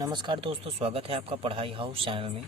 नमस्कार दोस्तों, स्वागत है आपका पढ़ाई हाउस चैनल में।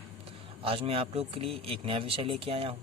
आज मैं आप लोग के लिए एक नया विषय लेके आया हूँ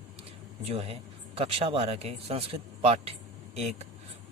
जो है कक्षा 12 के संस्कृत पाठ्य एक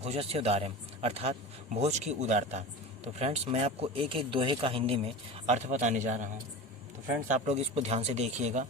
भोजस्य उदारम अर्थात भोज की उदारता। तो फ्रेंड्स, मैं आपको एक एक दोहे का हिंदी में अर्थ बताने जा रहा हूँ। तो फ्रेंड्स, आप लोग इसको ध्यान से देखिएगा।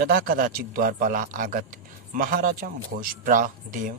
तथा कदाचित द्वारपाला आगत महाराजा भोज प्राह देव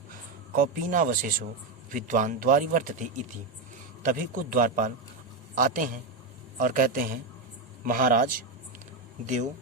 कौपीनावशेषो विद्वान द्वारी वर्तते इति। तभी कुछ द्वारपाल आते हैं और कहते हैं, महाराज देव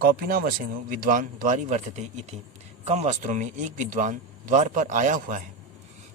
कौपीनावशेनो विद्वान द्वारी वर्तते इति। कम वस्त्रों में एक विद्वान द्वार पर आया हुआ है।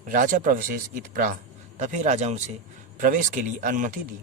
राजा प्रवेशेस इत प्राह। तभी राजा उनसे प्रवेश के लिए अनुमति दी।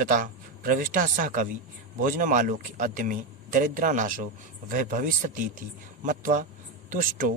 तथा प्रविष्टः सह कवि भोजनमालोक्य अद्य में दरिद्रानाशो वह भविष्यतीति मत्वा तुष्टो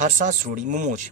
हर्षाश्रुणि मुमोच।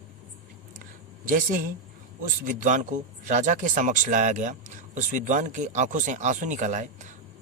जैसे ही उस विद्वान को राजा के समक्ष लाया गया, उस विद्वान के आंखों से आंसू निकल आए,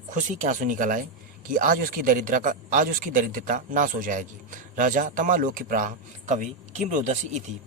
खुशी के आंसू निकल आए कि आज उसकी दरिद्रता नाश हो जाएगी। राजा तमालोक्य प्राह कवि किम रोदसी इति।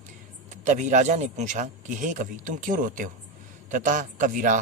तभी राजा ने पूछा कि हे कवि, तुम क्यों रोते हो। तथा कविराह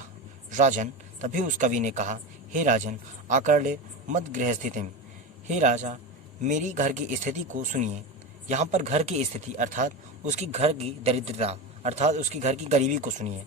राजन। तभी उस कवि ने कहा, हे राजन आकर्णे मद गृह स्थितिम। हे राजा, मेरी घर की स्थिति को सुनिए। यहाँ पर घर की स्थिति अर्थात उसकी घर की दरिद्रता अर्थात उसकी घर की गरीबी को सुनिए।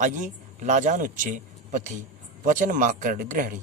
अयि लाजानुच्चे पथि वचन माकर गृहणी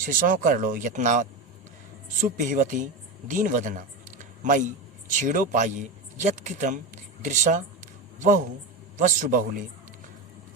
शिशो करलो यत्नात् सुपिहवती दीनवदना मयि छीड़ोपाये यत्कृतं दृशा बहु वस्त्रबहुले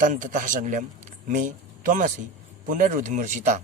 तन्ततः संलयम में त्वमसि पुनरुद्मूर्छिता।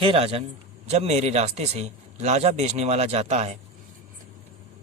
हे राजन, जब मेरे रास्ते से लाजा बेचने वाला जाता है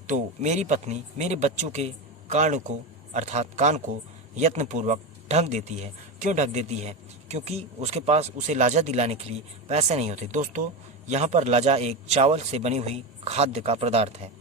तो मेरी पत्नी मेरे बच्चों के कान को यत्नपूर्वक ढक देती है। क्यों ढक देती है? क्योंकि उसके पास उसे लाजा दिलाने के लिए पैसे नहीं होते। दोस्तों, यहाँ पर लाजा एक चावल से बनी हुई खाद्य का पदार्थ है।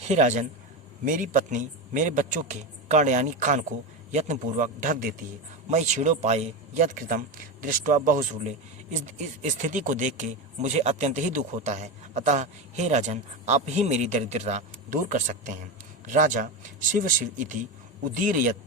हे राजन, मेरी पत्नी मेरे बच्चों के कान यानी कान को यत्नपूर्वक ढक देती है। मैं छीड़ो पाए यत् कृतम दृष्टवा बहुश्रूले। इस स्थिति को देख के मुझे अत्यंत ही दुख होता है। अतः हे राजन, आप ही मेरी दरिद्रता दूर कर सकते हैं। राजा शिव शिव इति उदीरयत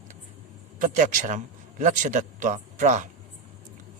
प्रत्यक्षरम लक्ष्य दत्वा प्राह।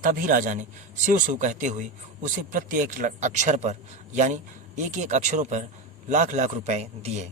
तभी राजा ने शिव शिव कहते हुए उसे प्रत्येक अक्षर पर यानी एक एक अक्षरों पर लाख लाख रुपए दिए।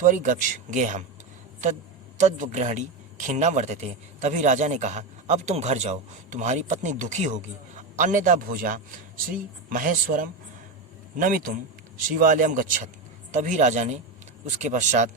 त्वरि गक्ष गेहम तद्ग्रहणी खिन्ना वर्तते। तभी राजा ने कहा, अब तुम घर जाओ, तुम्हारी पत्नी दुखी होगी। अन्यथा भोजा श्री महेश्वरम नमितुम शिवालयम गच्छत। तभी राजा ने उसके पश्चात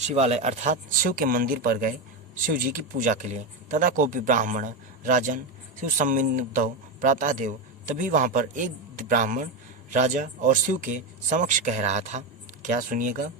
शिवालय अर्थात शिव के मंदिर पर गए शिव जी की पूजा के लिए। तथा कोपी ब्राह्मण राजन शिव सम्मिन्नौ प्रातः देव। तभी वहाँ पर एक ब्राह्मण राजा और शिव के समक्ष कह रहा था, क्या सुनिएगा।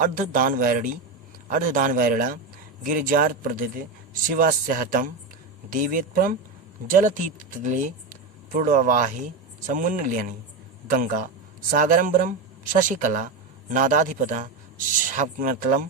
अर्धदान वैरणा गिरिजार प्रदे शिवास्यहतम देवेत्रम जलतीतले पूर्णवाही समुन्नयनी गंगा सागरम्बरम शशिकला नादाधिपता शापनतलम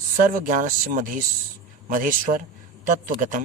सर्वज्ञानस्य मधेश्वर तत्वगतम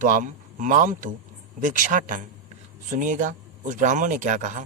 त्वाम माम तो भिक्षाटन। सुनिएगा, उस ब्राह्मण ने क्या कहा।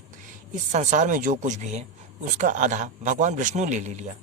इस संसार में जो कुछ भी है उसका आधा भगवान विष्णु ले लिया।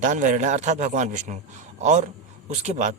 दान वैरणा अर्थात भगवान विष्णु, और उसके बाद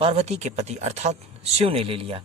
पार्वती के पति अर्थात शिव ने ले लिया।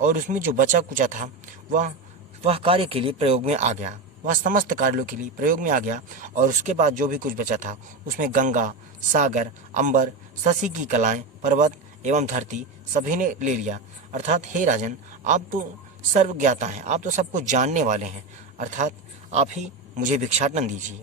और उसमें जो बचा कुचा था वह कार्य के लिए प्रयोग में आ गया। वह समस्त कार्यों के लिए प्रयोग में आ गया। और उसके बाद जो भी कुछ बचा था उसमें गंगा, सागर, अंबर, शशि की कलाएं, पर्वत एवं धरती सभी ने ले लिया। अर्थात हे राजन, आप तो सर्वज्ञाता हैं, आप तो सबको जानने वाले हैं, अर्थात आप ही मुझे भिक्षाटन दीजिए।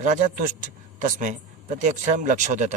राजा तुष्ट तस्मै प्रत्यक्षरम लक्षोदत।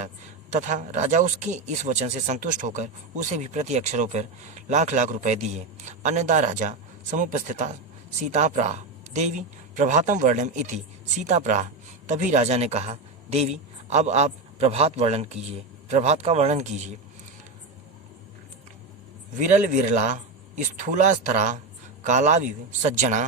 तथा राजा उसके इस वचन से संतुष्ट होकर उसे भी प्रति अक्षरों पर लाख लाख रुपए दिए। अन्यदा राजा समुपस्थिता सीता प्राह देवी प्रभातम वर्णम इति सीता प्राह। तभी राजा ने कहा, देवी अब आप प्रभात का वर्णन कीजिए। विरल विरला स्थूला स्तरा कालाविव सज्जना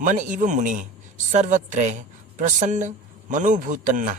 मन इव मुने सर्वत्र प्रसन्न मनोभूतन्ना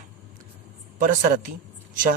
परसरति च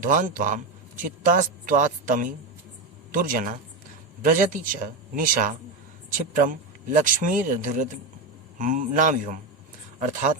ध्वान्त्वाम चित्तास्त्वात्तमी दुर्जना व्रजति च निशा क्षिप्रम लक्ष्मीर्धुरद नामिवम। अर्थात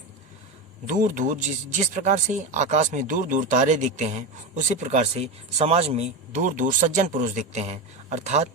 दूर दूर जिस प्रकार से आकाश में दूर दूर तारे दिखते हैं, उसी प्रकार से समाज में दूर दूर सज्जन पुरुष दिखते हैं। अर्थात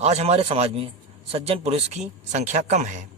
आज हमारे समाज में सज्जन पुरुष की संख्या कम है।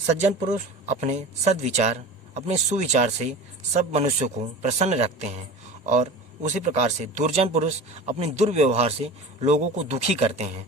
सज्जन पुरुष अपने सद्विचार, अपने सुविचार से सब मनुष्यों को प्रसन्न रखते हैं और उसी प्रकार से दुर्जन पुरुष अपने दुर्व्यवहार से लोगों को दुखी करते हैं।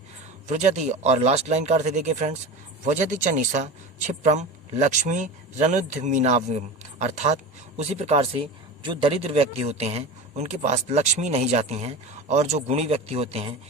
व्रजति, और लास्ट लाइन का अर्थ देखिए फ्रेंड्स, व्रजति च निशा क्षिप्रम लक्ष्मी रनुद्मीनाव्यम, अर्थात उसी प्रकार से जो दरिद्र व्यक्ति होते हैं उनके पास लक्ष्मी नहीं जाती हैं और जो गुणी व्यक्ति होते हैं,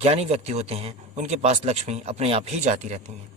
ज्ञानी व्यक्ति होते हैं, उनके पास लक्ष्मी अपने आप ही जाती रहती हैं।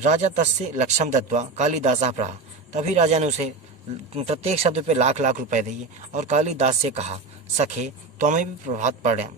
राजा तस्य लक्षम दत्वा कालिदासा प्राह, तभी राजा ने उसे प्रत्येक शब्द पे लाख लाख रुपए दिए और कालिदास से कहा, सखे त्वमेव प्रभात पढ़्यम,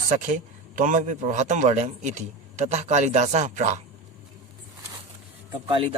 सखे त्वमेव प्रभातम वर्ण्यम इति ततः कालिदासः प्राह।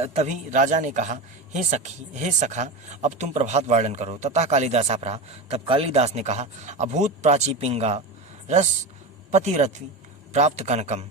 तभी राजा ने कहा, हे सखी, हे सखा, अब तुम प्रभात वर्णन करो। ततः कालिदासा प्राह, तब कालिदास ने कहा, अभूत प्राची पिंगा रस पतिरत्वी प्राप्त कनकम,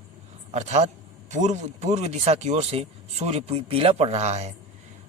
अर्थात पूर्व दिशा की ओर से सूर्य पीला पड़ रहा है।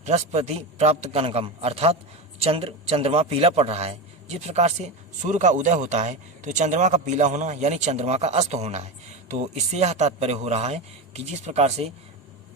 रसपति प्राप्त कनकम, अर्थात चंद्रमा पीला पड़ रहा है। जिस प्रकार से सूर्य का उदय होता है तो चंद्रमा का पीला होना यानी चंद्रमा का अस्त होना है। तो इससे यह तात्पर्य हो रहा है कि जिस प्रकार से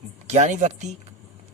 ज्ञानी व्यक्ति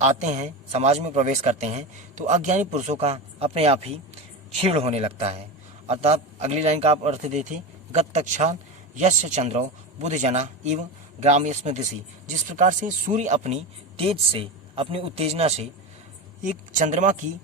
आते हैं, समाज में प्रवेश करते हैं, तो अज्ञानी पुरुषों का अपने आप ही क्षीण होने लगता है। अर्थात अगली लाइन का आप अर्थ देते, गत्तक्षान यस्य चंद्रो बुधजना इव ग्राम्यस्म दिशि, जिस प्रकार से सूर्य अपनी तेज से, अपनी उत्तेजना से एक चंद्रमा की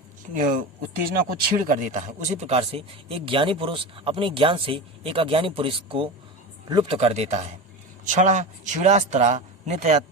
उत्तेजना को छीड़ कर देता है, उसी प्रकार से एक ज्ञानी पुरुष अपने ज्ञान से एक अज्ञानी पुरुष को लुप्त कर देता है। क्षणा क्षीणास्त्रा नितयत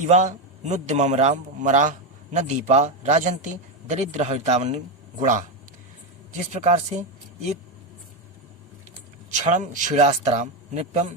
इवा नुद्यमम राम मरा न दीपा राजंती दरिद्र हरितावन गुणा, जिस प्रकार से एक क्षणम क्षीणास्त्राम नृत्यम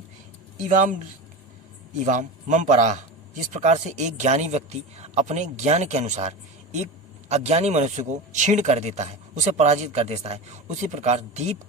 इवाम मम पराह, जिस प्रकार से एक ज्ञानी व्यक्ति अपने ज्ञान के अनुसार एक अज्ञानी मनुष्य को छीण कर देता है, उसे पराजित कर देता है, उसी प्रकार दीप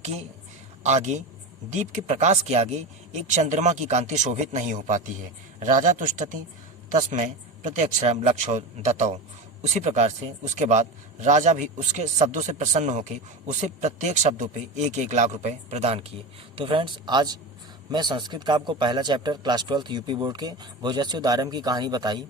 के प्रकाश के आगे एक चंद्रमा की कांति शोभित नहीं हो पाती है। राजा तुष्टति तस्मै प्रत्यक्षरम लक्षो दत्तौ, उसी प्रकार से उसके बाद राजा भी उसके शब्दों से प्रसन्न होकर उसे प्रत्येक शब्दों पे 1-1 लाख रुपए प्रदान किए। तो फ्रेंड्स, आज मैं संस्कृत का आपको पहला चैप्टर क्लास 12 यूपी बोर्ड के भोजस्योदारम की कहानी बताई।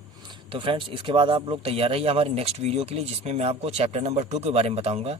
तो फ्रेंड्स, इसके बाद आप लोग तैयार रहिए हमारी नेक्स्ट वीडियो के लिए, जिसमें मैं आपको चैप्टर नंबर 2 के बारे में बताऊंगा।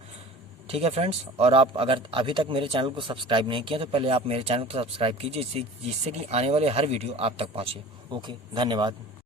ठीक है फ्रेंड्स, और आप अगर अभी तक मेरे चैनल को सब्सक्राइब नहीं किया तो पहले आप मेरे चैनल को सब्सक्राइब कीजिए, जिससे कि आने वाले हर वीडियो आप तक पहुँचे। ओके, धन्यवाद।